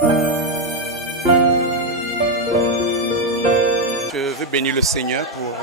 Je veux bénir le Seigneur pour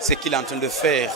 ce qu'il est en train de faire.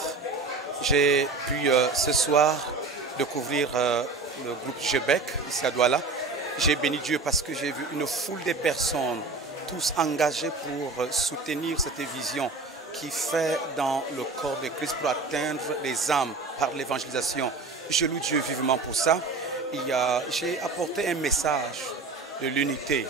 J'ai pu ce soir découvrir le groupe Jebec ici à Douala. J'ai béni Dieu parce que j'ai vu une foule de personnes, tous engagés pour soutenir cette vision qui fait dans le corps de Christ pour atteindre les âmes par l'évangélisation. Je loue Dieu vivement pour ça. J'ai apporté un message de l'unité.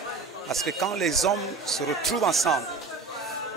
Parce que quand les hommes se retrouvent ensemble,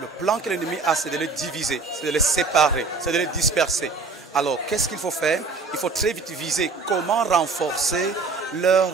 le plan que l'ennemi a, c'est de les diviser, c'est de les séparer, c'est de les disperser. Alors, qu'est-ce qu'il faut faire? Il faut très vite viser comment renforcer leur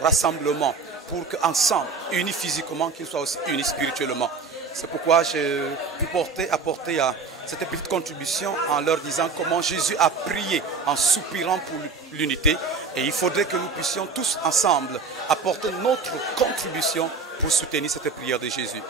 rassemblement pour qu'ensemble, unis physiquement, qu'ils soient aussi unis spirituellement. C'est pourquoi j'ai pu apporter cette petite contribution en leur disant comment Jésus a prié en soupirant pour l'unité. Et il faudrait que nous puissions tous ensemble apporter notre contribution pour soutenir cette prière de Jésus.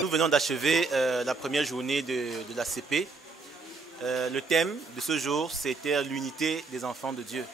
Nous venons d'achever la première journée de la CP. Le thème de ce jour, c'était l'unité des enfants de Dieu.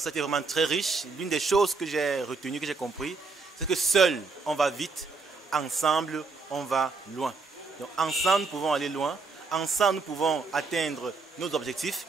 C'était vraiment très riche. L'une des choses que j'ai retenues, que j'ai compris, c'est que seul on va vite, ensemble on va loin. Donc ensemble nous pouvons aller loin, ensemble nous pouvons atteindre nos objectifs.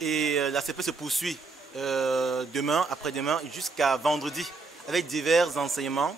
Et la CP se poursuit demain, après-demain, jusqu'à vendredi, avec divers enseignements,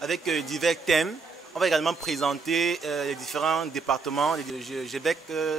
avec divers thèmes. On va également présenter les différents départements de Jebec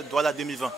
Douala 2020.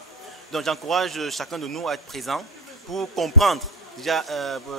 Donc j'encourage chacun de nous à être présent pour comprendre déjà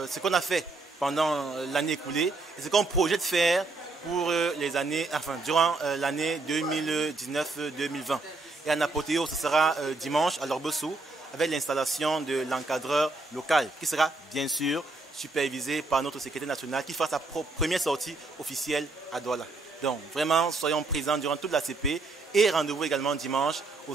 ce qu'on a fait pendant l'année écoulée et ce qu'on projette faire pour les années, durant l'année 2019-2020. Et en apothéose, ce sera dimanche à Lorbessou avec l'installation de l'encadreur local qui sera bien sûr supervisé par notre secrétaire national qui fera sa première sortie officielle à Douala. Donc vraiment, soyons présents durant toute la CP et rendez-vous également dimanche au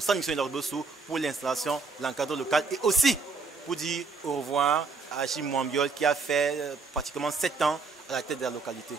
centre missionnaire de Lorbessou pour l'installation de l'encadreur local et aussi pour dire au revoir à Achille Mwambiol qui a fait pratiquement 7 ans à la tête de la localité.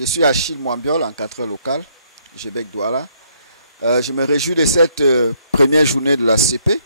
Je suis Achille Mwambiol, encadreur local, Jebec Douala. Je me réjouis de cette première journée de la CP.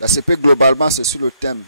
La CP globalement c'est sur le thème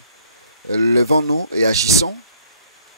levons-nous et agissons.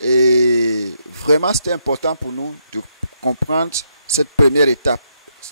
Et vraiment c'était important pour nous de comprendre cette première étape,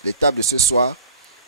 l'étape de ce soir,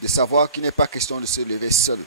de savoir qu'il n'est pas question de se lever seul.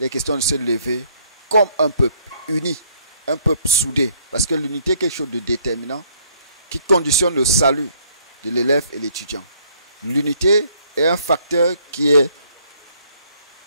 Il est question de se lever comme un peuple uni, un peuple soudé. Parce que l'unité est quelque chose de déterminant qui conditionne le salut de l'élève et l'étudiant. L'unité est un facteur qui est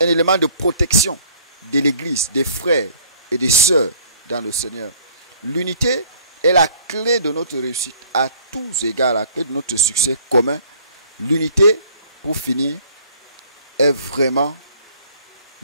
un élément de protection de l'Église, des frères et des sœurs dans le Seigneur. L'unité est la clé de notre réussite, à tous égards, la clé de notre succès commun. L'unité, pour finir, est vraiment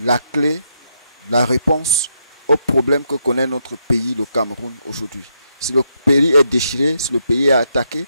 la clé, la réponse aux problèmes que connaît notre pays, le Cameroun, aujourd'hui. Si le pays est déchiré, si le pays est attaqué,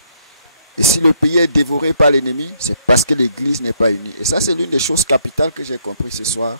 et si le pays est dévoré par l'ennemi, c'est parce que l'Église n'est pas unie. Et ça, c'est l'une des choses capitales que j'ai compris ce soir.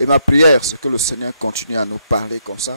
Et ma prière, c'est que le Seigneur continue à nous parler comme ça,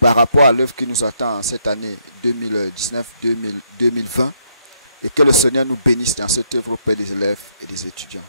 par rapport à l'œuvre qui nous attend en cette année 2019-2020, et que le Seigneur nous bénisse dans cette œuvre auprès des élèves et des étudiants.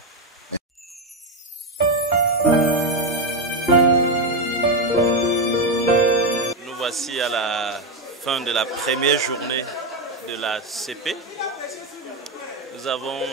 Nous voici à la fin de la première journée de la CP. Nous avons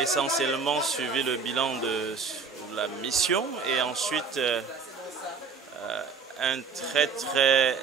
essentiellement suivi le bilan de la mission et ensuite un très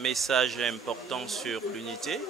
message important sur l'unité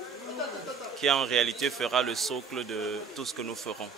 qui en réalité fera le socle de tout ce que nous ferons.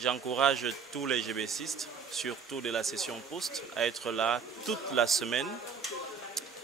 J'encourage tous les GBCistes, surtout de la session post, à être là toute la semaine.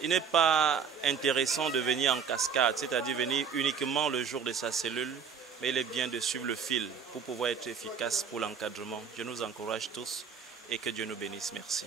Il n'est pas intéressant de venir en cascade, c'est-à-dire venir uniquement le jour de sa cellule, mais il est bien de suivre le fil pour pouvoir être efficace pour l'encadrement. Je nous encourage tous et que Dieu nous bénisse. Merci.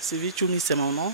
Sylvie Choumi, c'est mon nom.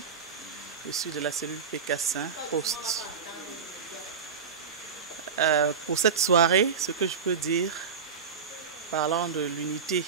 Je suis de la cellule PK5 Post. Pour cette soirée, ce que je peux dire, parlant de l'unité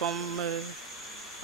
comme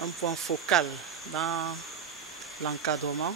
un point focal dans l'encadrement,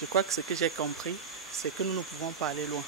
Je crois que ce que j'ai compris, c'est que nous ne pouvons pas aller loin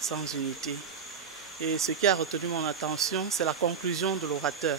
sans unité. Et ce qui a retenu mon attention, c'est la conclusion de l'orateur.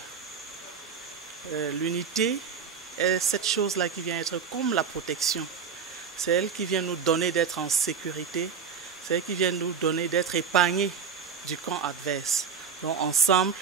L'unité est cette chose-là qui vient être comme la protection. C'est elle qui vient nous donner d'être en sécurité. C'est elle qui vient nous donner d'être épargnés du camp adverse. Donc ensemble,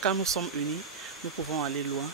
quand nous sommes unis, nous pouvons aller loin,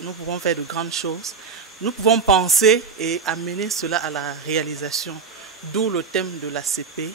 nous pouvons faire de grandes choses. Nous pouvons penser et amener cela à la réalisation. D'où le thème de la CP,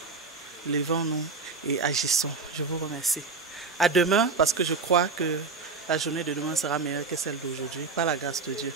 levons-nous et agissons. Je vous remercie. À demain, parce que je crois que la journée de demain sera meilleure que celle d'aujourd'hui, par la grâce de Dieu.